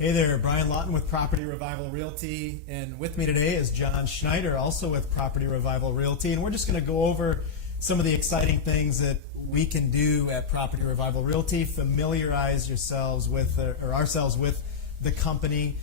Hey there, Brian Lawton with Property Revival Realty, and with me today is John Schneider, also with Property Revival Realty, and we're just going to go over some of the exciting things that we can do at Property Revival Realty, familiarize yourselves with, or ourselves with the company.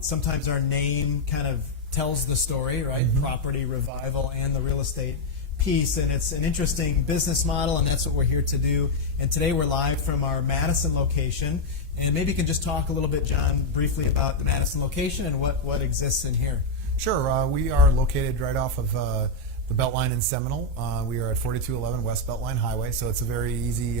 Sometimes our name kind of tells the story, right? Mm-hmm. Property Revival and the real estate piece, and it's an interesting business model, and that's what we're here to do. And today we're live from our Madison location, and maybe you can just talk a little bit, John, briefly about the Madison location and what exists in here. Sure. We are located right off of the Beltline in Seminole. We are at 4211 West Beltline Highway, so it's a very easy,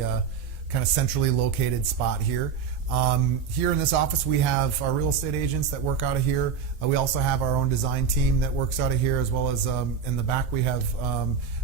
kind of centrally located spot here. Here in this office, we have our real estate agents that work out of here. We also have our own design team that works out of here, as well as in the back we have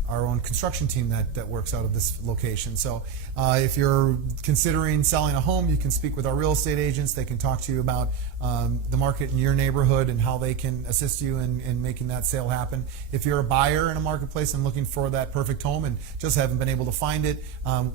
our own construction team that works out of this location. So if you're considering selling a home, you can speak with our real estate agents. They can talk to you about the market in your neighborhood and how they can assist you in making that sale happen. If you're a buyer in a marketplace and looking for that perfect home and just haven't been able to find it,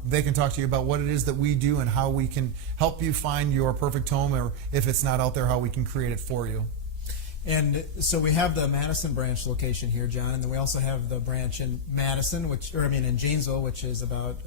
they can talk to you about what it is that we do and how we can help you find your perfect home, or if it's not out there, how we can create it for you. And so we have the Madison branch location here, John, and then we also have the branch in Madison, in Janesville, which is about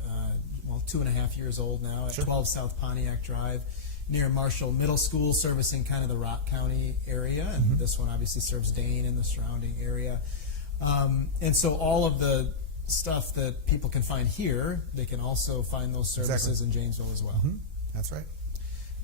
2.5 years old now, at Sure. 12 South Pontiac Drive, near Marshall Middle School, servicing kind of the Rock County area, and mm-hmm. This one obviously serves Dane and the surrounding area. And so all of the stuff that people can find here, they can also find those services in Janesville as well. Mm-hmm. That's right.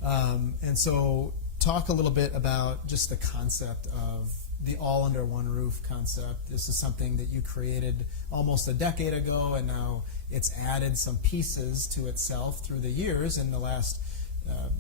And so talk a little bit about just the concept of the all under one roof concept. This is something that you created almost a decade ago, and now it's added some pieces to itself through the years in the last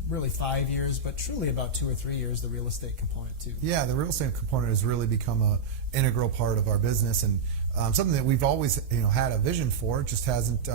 really 5 years, but truly about 2 or 3 years, the real estate component too. Yeah, the real estate component has really become an integral part of our business, and something that we've always had a vision for. It just hasn't,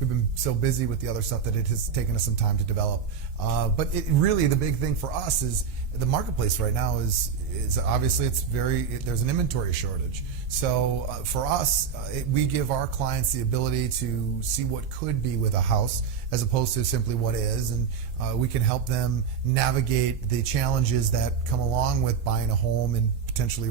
we've been so busy with the other stuff that it has taken us some time to develop. But it really, the big thing for us is the marketplace right now is obviously there's an inventory shortage. So for us, we give our clients the ability to see what could be with a house as opposed to simply what is, and we can help them navigate the challenges that come along with buying a home and potentially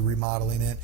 remodeling it,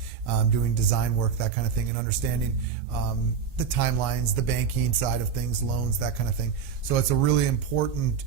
doing design work, that kind of thing, and understanding the timelines, the banking side of things, loans, that kind of thing. So it's a really important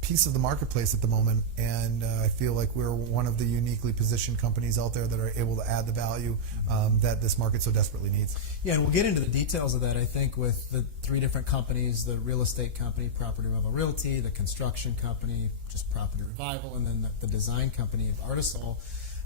piece of the marketplace at the moment, and I feel like we're one of the uniquely positioned companies out there that are able to add the value that this market so desperately needs. Yeah, and we'll get into the details of that, I think, with the 3 different companies: the real estate company, Property Revival Realty, the construction company, just Property Revival, and then the design company of Artisol.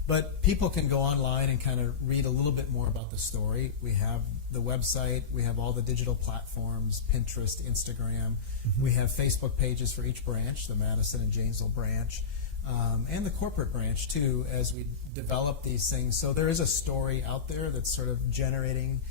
But people can go online and kind of read a little bit more about the story. We have the website, we have all the digital platforms, Pinterest, Instagram. Mm-hmm. We have Facebook pages for each branch, the Madison and Janesville branch, and the corporate branch too, as we develop these things. So there is a story out there that's sort of generating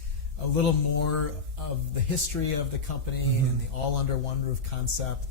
a little more of the history of the company, mm-hmm. and the all under one roof concept.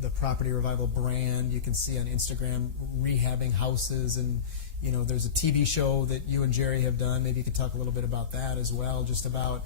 The Property Revival brand, you can see on Instagram, rehabbing houses, and there's a TV show that you and Jerry have done. Maybe you could talk a little bit about that as well, just about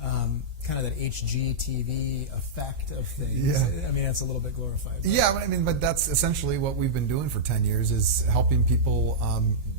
kind of that HGTV effect of things. Yeah. I mean, that's a little bit glorified. Yeah, but that's essentially what we've been doing for 10 years is helping people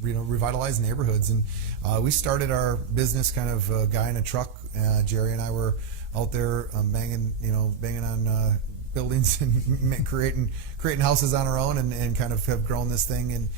revitalize neighborhoods. And we started our business kind of a guy in a truck. Jerry and I were out there banging on buildings and creating houses on our own, and kind of have grown this thing. And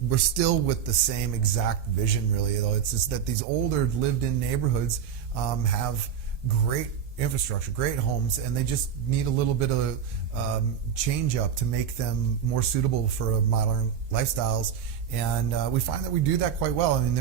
we're still with the same exact vision, really, though. It's just that these older lived-in neighborhoods have great infrastructure, great homes, and they just need a little bit of change up to make them more suitable for modern lifestyles. And we find that we do that quite well. I mean,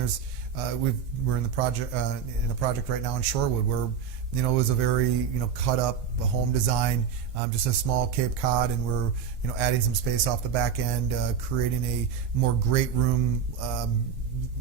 we're in a project right now in Shorewood where it was a very cut up home design, just a small Cape Cod, and we're adding some space off the back end, creating a more great room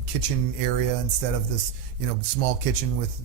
kitchen area instead of this small kitchen with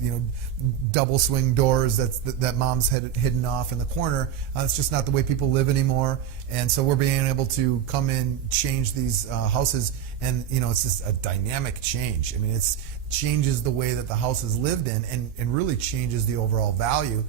double swing doors that mom's had hidden off in the corner. It's just not the way people live anymore, and so we're being able to come in, change these houses, and it's just a dynamic change. I mean, it's changes the way that the house is lived in, and really changes the overall value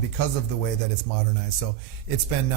because of the way that it's modernized. So it's been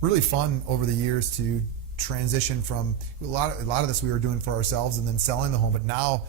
really fun over the years to transition from a lot of this we were doing for ourselves and then selling the home, but now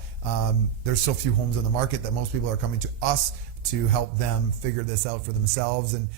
there's so few homes on the market that most people are coming to us to help them figure this out for themselves and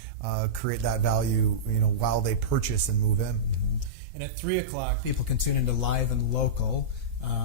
create that value while they purchase and move in. Mm-hmm. And at 3 o'clock, people can tune into Live and Local,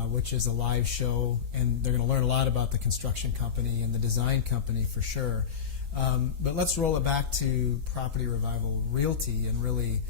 which is a live show, and they're going to learn a lot about the construction company and the design company for sure. But let's roll it back to Property Revival Realty, and really,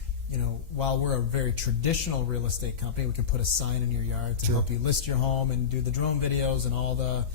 while we're a very traditional real estate company, we can put a sign in your yard to help you list your home and do the drone videos and all the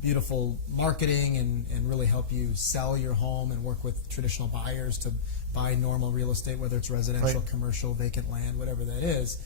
beautiful marketing and really help you sell your home and work with traditional buyers to buy normal real estate, whether it's residential, commercial, vacant land, whatever that is.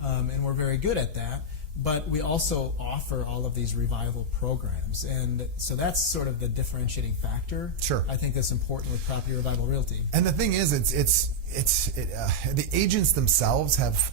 And we're very good at that. But we also offer all of these revival programs, and so that's sort of the differentiating factor. Sure, I think that's important with Property Revival Realty. And the thing is, the agents themselves have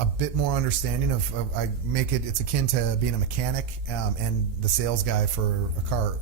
a bit more understanding of it's akin to being a mechanic and the sales guy for a car.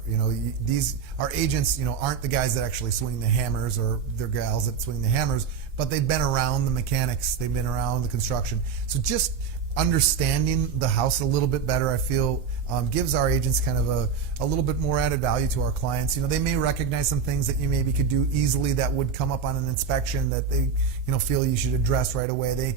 Our agents aren't the guys that actually swing the hammers, or they're gals that swing the hammers, but they've been around the mechanics, they've been around the construction. So just understanding the house a little bit better, I feel, gives our agents kind of a little bit more added value to our clients. They may recognize some things that you maybe could do easily that would come up on an inspection that they feel you should address right away. They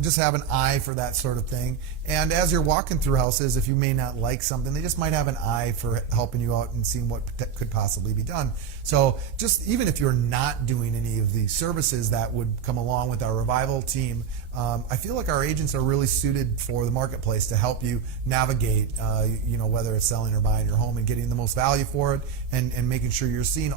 just have an eye for that sort of thing. And as you're walking through houses, if you may not like something, they just might have an eye for helping you out and seeing what could possibly be done. So just even if you're not doing any of these services that would come along with our revival team, I feel like our agents are really suited for the marketplace to help you navigate, whether it's selling or buying your home and getting the most value for it, and making sure you're seeing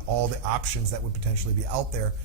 all the options that would potentially be out there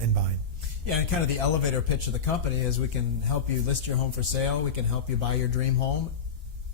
in buying. Yeah, and kind of the elevator pitch of the company is we can help you list your home for sale, we can help you buy your dream home,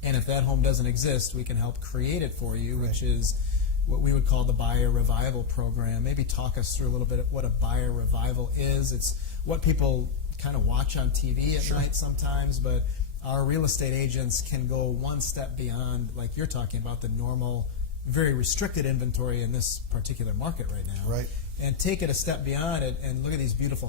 and if that home doesn't exist, we can help create it for you, which is what we would call the Buyer Revival Program. Maybe talk us through a little bit of what a Buyer Revival is. It's what people kind of watch on TV at night sometimes, but our real estate agents can go one step beyond, like you're talking about, the normal, very restricted inventory in this particular market right now. Right. And take it a step beyond it and look at these beautiful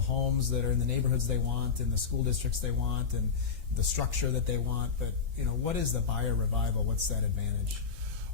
homes that are in the neighborhoods they want, in the school districts they want, and the structure that they want. But what is the Buyer Revival? What's that advantage?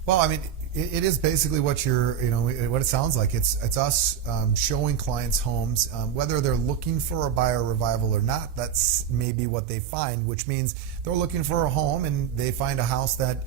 Well, I mean, it is basically what what it sounds like. It's us showing clients homes, whether they're looking for a Buyer Revival or not. That's maybe what they find, which means they're looking for a home and they find a house that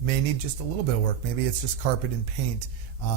may need just a little bit of work. Maybe it's just carpet and paint.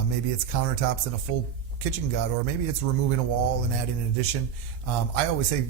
Maybe it's countertops and a full kitchen gut, or maybe it's removing a wall and adding an addition. I always say,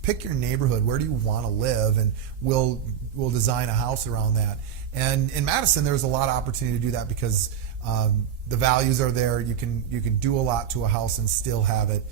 pick your neighborhood. Where do you want to live, and we'll design a house around that. And in Madison, there's a lot of opportunity to do that because the values are there. You can do a lot to a house and still have it,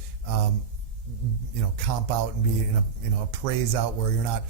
comp out and be in a appraise out where you're not,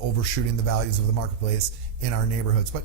overshooting the values of the marketplace in our neighborhoods. But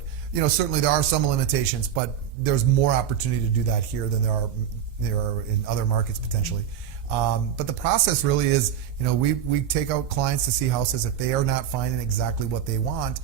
certainly there are some limitations, but there's more opportunity to do that here than there are in other markets potentially. But the process really is, we take out clients to see houses. If they are not finding exactly what they want,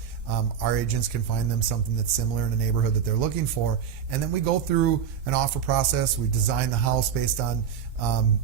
our agents can find them something that's similar in a neighborhood that they're looking for. And then we go through an offer process. We design the house based on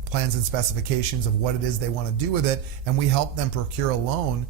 plans and specifications of what it is they want to do with it. And we help them procure a loan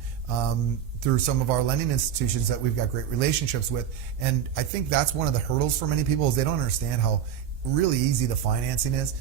through some of our lending institutions that we've got great relationships with. And I think that's one of the hurdles for many people is they don't understand how really easy the financing is.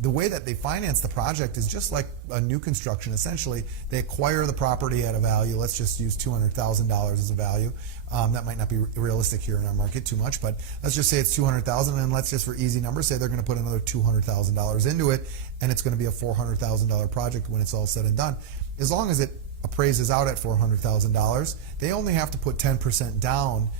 The way that they finance the project is just like a new construction. Essentially, they acquire the property at a value. Let's just use $200,000 as a value. That might not be realistic here in our market too much, but let's just say it's $200,000, and let's just, for easy numbers, say they're going to put another $200,000 into it, and it's going to be a $400,000 project when it's all said and done. As long as it appraises out at $400,000, they only have to put 10% down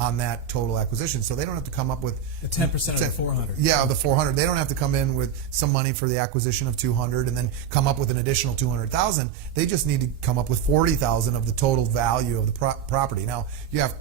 on that total acquisition. So they don't have to come up with the 10% of the 400. Yeah, of the 400. They don't have to come in with some money for the acquisition of 200 and then come up with an additional 200,000. They just need to come up with 40,000 of the total value of the property. Now,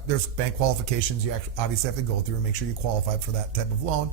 there's bank qualifications you obviously have to go through and make sure you qualify for that type of loan.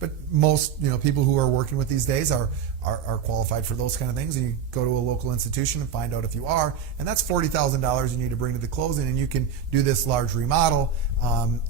But most people who are working with these days are are qualified for those kind of things, and you go to a local institution and find out if you are, and that's $40,000 you need to bring to the closing, and you can do this large remodel,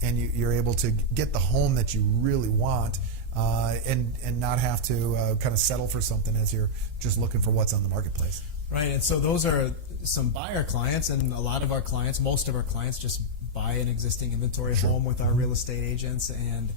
and you're able to get the home that you really want, and not have to kind of settle for something as you're just looking for what's on the marketplace. Right, and so those are some buyer clients, and a lot of our clients, most of our clients, just buy an existing inventory home with our real estate agents, and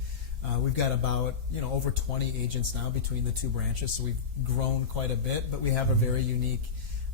we've got about over 20 agents now between the two branches, so we've grown quite a bit, but we have a very unique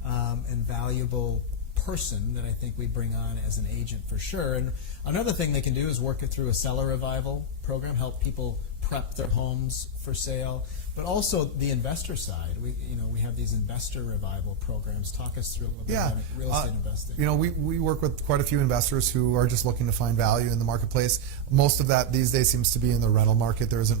and valuable person that I think we bring on as an agent for sure. And another thing they can do is work it through a seller revival program, help people prep their homes for sale, but also the investor side. We have these investor revival programs. Talk us through a little bit about real estate investing. We work with quite a few investors who are just looking to find value in the marketplace. Most of that these days seems to be in the rental market. There isn't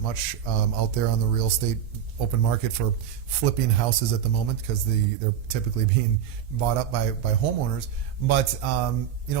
much out there on the real estate open market for flipping houses at the moment because they're typically being bought up by homeowners. But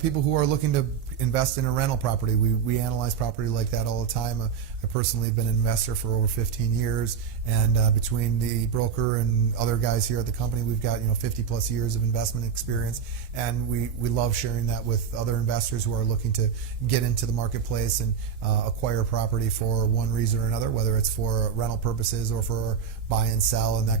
people who are looking to invest in a rental property, we analyze property like that all the time. I personally have been an investor for over 15 years, and between the broker and other guys here at the company, we've got 50 plus years of investment experience, and we love sharing that with other investors who are looking to get into the marketplace and acquire property for one reason or another, whether it's for rental purposes or for buy and sell and that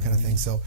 kind of thing. So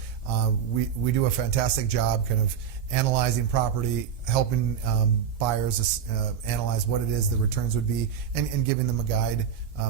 we do a fantastic job kind of analyzing property, helping buyers analyze what it is the returns would be, and giving them a guide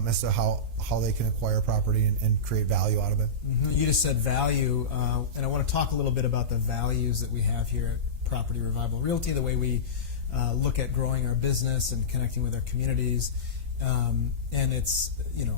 as to how they can acquire property and create value out of it. Mm-hmm. You just said value, and I want to talk a little bit about the values that we have here at Property Revival Realty, the way we look at growing our business and connecting with our communities. And it's,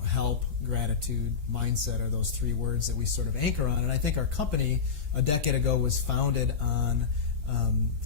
help, gratitude, mindset are those three words that we sort of anchor on. And I think our company a decade ago was founded on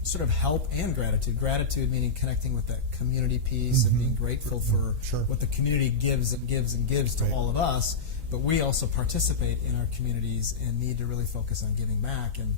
sort of help and gratitude. Gratitude meaning connecting with that community piece and being grateful for what the community gives and gives and gives to all of us. But we also participate in our communities and need to really focus on giving back. And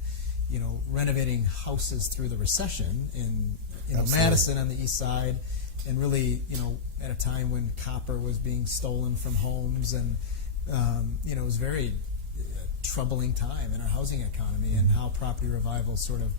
renovating houses through the recession in Madison on the east side, and really at a time when copper was being stolen from homes, and it was very troubling time in our housing economy, and how Property Revival sort of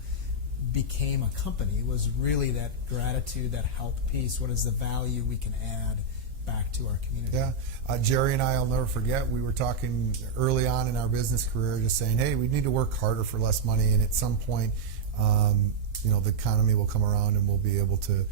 became a company was really that gratitude, that help piece. What is the value we can add back to our community? Yeah, Jerry and I'll never forget, we were talking early on in our business career, just saying, hey, we need to work harder for less money, and at some point the economy will come around and we'll be able to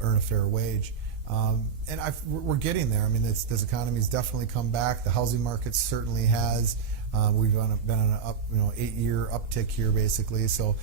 earn a fair wage. And we're getting there. I mean, this economy's definitely come back. The housing market certainly has. We've been on an 8-year uptick here, basically. So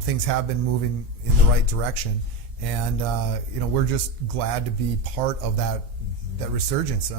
things have been moving in the right direction, and we're just glad to be part of that resurgence.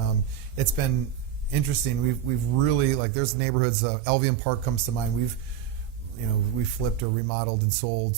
It's been interesting. We've really, there's neighborhoods. Elvian Park comes to mind. We've flipped or remodeled and sold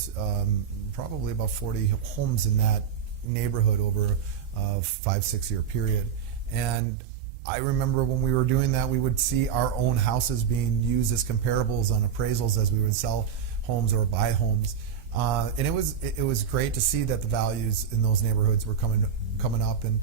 probably about 40 homes in that neighborhood over a 5-6 year period. And I remember when we were doing that, we would see our own houses being used as comparables on appraisals as we would sell homes or buy homes. And it was great to see that the values in those neighborhoods were coming up, and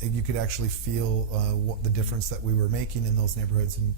you could actually feel what the difference that we were making in those neighborhoods, and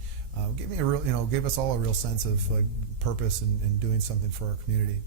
gave us all a real sense of purpose and doing something for our community.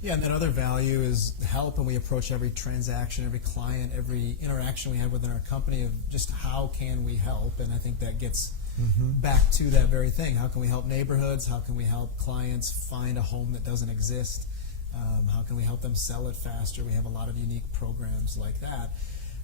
Yeah, and that other value is help, and we approach every transaction, every client, every interaction we have within our company of just how can we help, and I think that gets back to that very thing. How can we help neighborhoods? How can we help clients find a home that doesn't exist? How can we help them sell it faster? We have a lot of unique programs like that.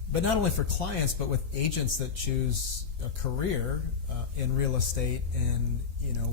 But not only for clients, but with agents that choose a career in real estate, and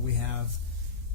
we have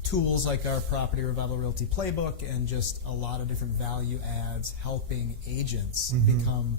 tools like our Property Revival Realty Playbook, and just a lot of different value adds helping agents become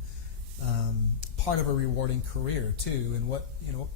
part of a rewarding career too. And what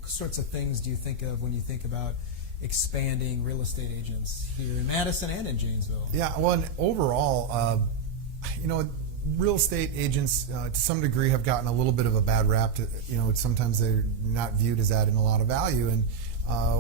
sorts of things do you think of when you think about expanding real estate agents here in Madison and in Janesville? Yeah, well, and overall, real estate agents to some degree have gotten a little bit of a bad rap. Sometimes they're not viewed as adding a lot of value, and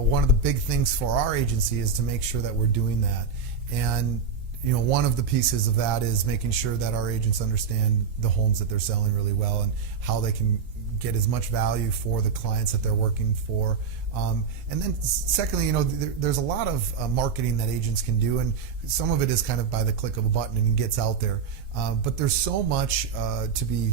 one of the big things for our agency is to make sure that we're doing that. And one of the pieces of that is making sure that our agents understand the homes that they're selling really well, and how they can get as much value for the clients that they're working for. And then secondly, there's a lot of marketing that agents can do, and some of it is kind of by the click of a button and gets out there. But there's so much to be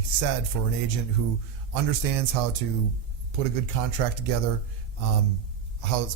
said for an agent who understands how to put a good contract together,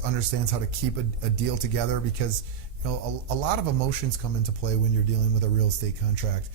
understands how to keep a deal together, because a lot of emotions come into play when you're dealing with a real estate contract.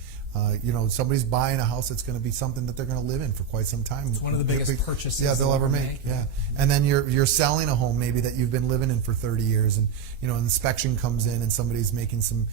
Somebody's buying a house that's going to be something that they're going to live in for quite some time. It's one of the biggest purchases they'll ever make. Yeah, and then you're selling a home maybe that you've been living in for 30 years, and an inspection comes in and somebody's making some.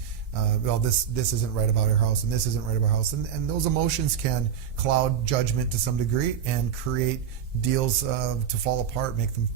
This isn't right about our house, and this isn't right about our house, and those emotions can cloud judgment to some degree and create deals to fall apart, make them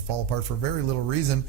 fall apart for very little reason,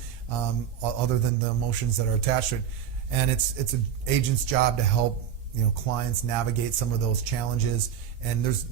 other than the emotions that are attached to it. And it's an agent's job to help clients navigate some of those challenges. And there's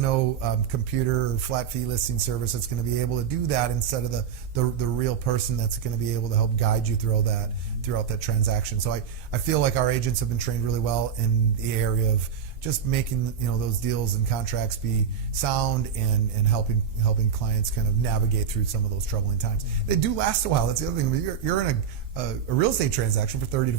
no computer or flat fee listing service that's going to be able to do that instead of the real person that's going to be able to help guide you throughout that transaction. So I feel like our agents have been trained really well in the area of just making those deals and contracts be sound and helping clients kind of navigate through some of those troubling times. They do last a while. That's the other thing. You're in a real estate transaction for 30 to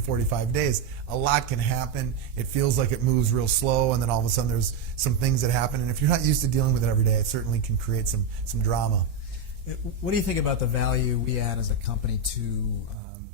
45 days. A lot can happen. It feels like it moves real slow, and then all of a sudden there's some things that happen. And if you're not used to dealing with it every day, it certainly can create some drama. What do you think about the value we add as a company to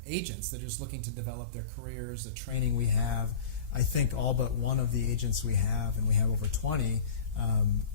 agents that are just looking to develop their careers, the training we have? I think all but one of the agents we have, and we have over 20,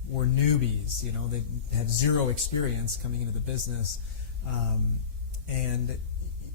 were newbies. They have zero experience coming into the business. And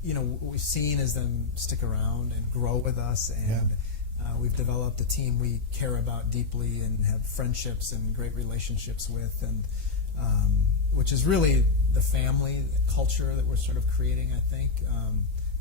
what we've seen is them stick around and grow with us, and we've developed a team we care about deeply and have friendships and great relationships with, and which is really the family culture that we're sort of creating, I think.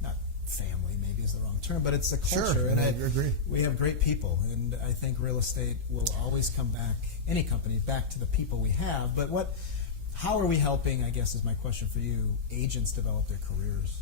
Not family maybe is the wrong term, but it's a culture. Sure, and I agree. We have great people, and I think real estate will always come back, any company, back to the people we have. But how are we helping, I guess is my question for you, agents develop their careers?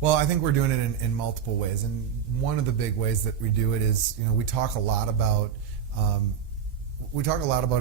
Well, I think we're doing it in multiple ways, and one of the big ways that we do it is, we talk a lot about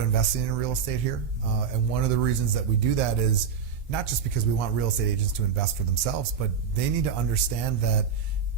investing in real estate here, and one of the reasons that we do that is not just because we want real estate agents to invest for themselves, but they need to understand that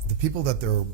the people that they're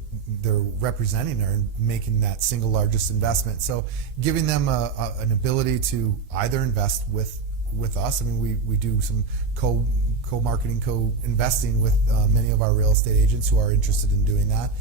representing are making that single largest investment. So giving them an ability to either invest with us. I mean, we do some co-marketing, co-investing with many of our real estate agents who are interested in doing that,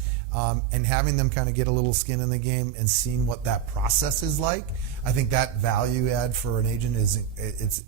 and having them kind of get a little skin in the game and seeing what that process is like. I think that value add for an agent it's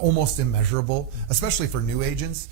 almost immeasurable, especially for new agents,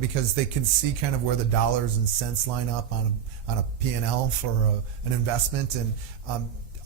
because they can see kind of where the dollars and cents line up on a P&L for an investment. And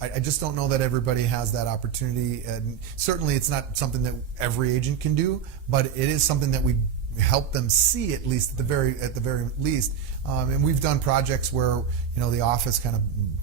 I just don't know that everybody has that opportunity, and certainly it's not something that every agent can do, but it is something that we help them see, at least at the very least. And we've done projects where the office kind of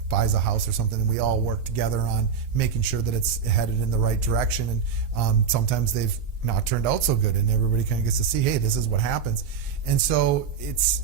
buys a house or something, and we all work together on making sure that it's headed in the right direction. And sometimes they've not turned out so good, and everybody kind of gets to see, hey, this is what happens. And so it's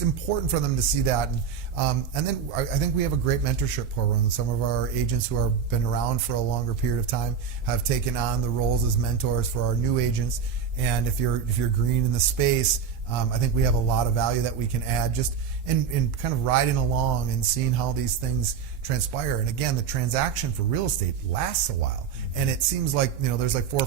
important for them to see that. And then I think we have a great mentorship program. Some of our agents who have been around for a longer period of time have taken on the roles as mentors for our new agents. And if you're green in the space, I think we have a lot of value that we can add just in kind of riding along and seeing how these things transpire. And again, the transaction for real estate lasts a while. And it seems like, there's like 4 or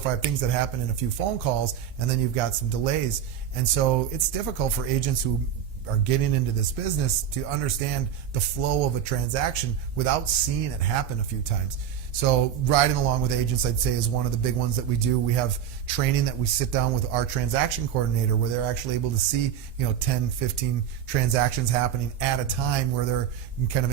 5 things that happen in a few phone calls, and then you've got some delays. And so it's difficult for agents who are getting into this business to understand the flow of a transaction without seeing it happen a few times. So riding along with agents, I'd say, is one of the big ones that we do. We have training that we sit down with our transaction coordinator where they're actually able to see 10, 15 transactions happening at a time, where they're kind of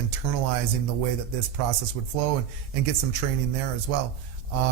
internalizing the way that this process would flow, and get some training there as well.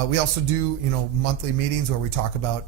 We also do monthly meetings where we talk about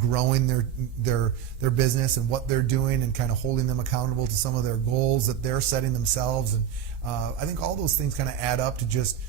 growing their business and what they're doing, and kind of holding them accountable to some of their goals that they're setting themselves. And I think all those things kind of add up to just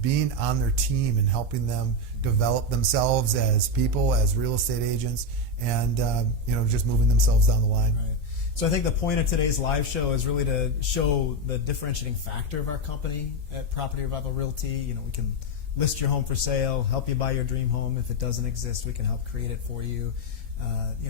being on their team and helping them develop themselves as people, as real estate agents, and just moving themselves down the line. Right. So I think the point of today's live show is really to show the differentiating factor of our company at Property Revival Realty. We can list your home for sale, help you buy your dream home. If it doesn't exist, we can help create it for you.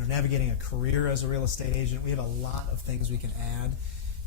Navigating a career as a real estate agent. We have a lot of things we can add.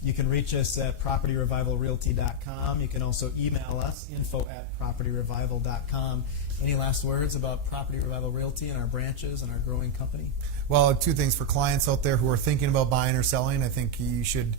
You can reach us at propertyrevivalrealty.com. You can also email us, info@propertyrevival.com. Any last words about Property Revival Realty and our branches and our growing company? Well, two things for clients out there who are thinking about buying or selling. I think you should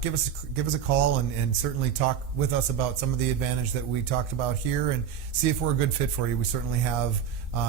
give us a call and certainly talk with us about some of the advantage that we talked about here and see if we're a good fit for you. We certainly have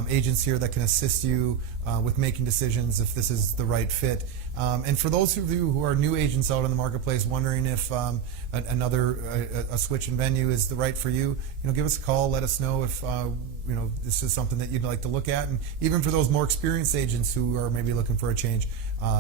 agents here that can assist you with making decisions if this is the right fit. And for those of you who are new agents out in the marketplace wondering if a switch in venue is the right for you, give us a call. Let us know if this is something that you'd like to look at. And even for those more experienced agents who are maybe looking for a change,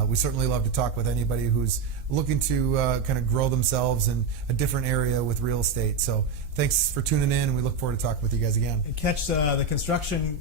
we certainly love to talk with anybody who's looking to kind of grow themselves in a different area with real estate. So thanks for tuning in, and we look forward to talking with you guys again. And catch the construction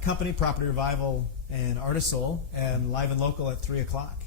company, Property Revival and Artisol, and live and local at 3 o'clock.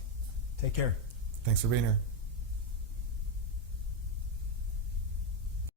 Take care. Thanks for being here.